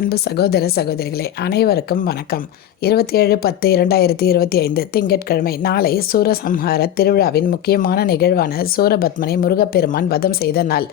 அன்பு சகோதர சகோதரிகளே அனைவருக்கும் வணக்கம். 27/10/2025 திங்கட்கிழமை. நாளை சூரசம்ஹார திருவிழாவின் முக்கியமான நிகழ்வான சூரபத்மனை முருகப்பெருமான் வதம் செய்த நாள்.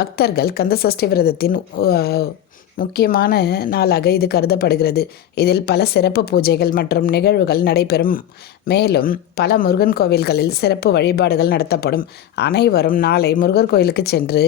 பக்தர்கள் கந்தசஷ்டி விரதத்தின் முக்கியமான நாளாக இது கருதப்படுகிறது. இதில் பல சிறப்பு பூஜைகள் மற்றும் நிகழ்வுகள் நடைபெறும். மேலும் பல முருகன் கோவில்களில் சிறப்பு வழிபாடுகள் நடத்தப்படும். அனைவரும் நாளை முருகர் கோயிலுக்கு சென்று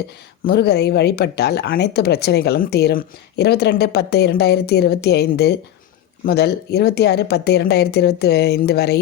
முருகரை வழிபட்டால் அனைத்து பிரச்சனைகளும் தீரும். 22/10/2025 முதல் 26/10/2025 வரை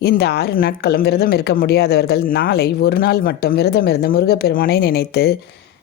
இந்த 6 நாட்களும் விரதம் இருக்க முடியாதவர்கள் நாளை ஒரு நாள் மட்டும் விரதம் இருந்து முருகப்பெருமானை நினைத்து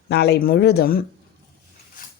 நாளை முழுதும்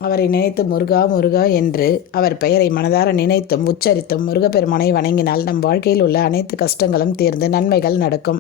அவரை நினைத்து முருகா முருகா என்று அவர் பெயரை மனதார நினைத்தும் உச்சரித்தும் முருகப்பெருமானை வணங்கினால் நம் வாழ்க்கையில் உள்ள அனைத்து கஷ்டங்களும் தீர்ந்து நன்மைகள் நடக்கும்.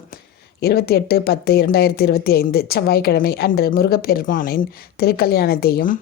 28/10/2025 செவ்வாய்க்கிழமை அன்று முருகப்பெருமானின் திருக்கல்யாணத்தையும்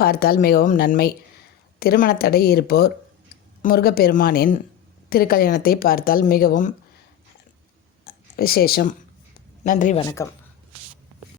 பார்த்தால் மிகவும் நன்மை. திருமண தடை இருப்போர் முருகப்பெருமானின் திருக்கல்யாணத்தை பார்த்தால் மிகவும் விசேஷம். நன்றி, வணக்கம்.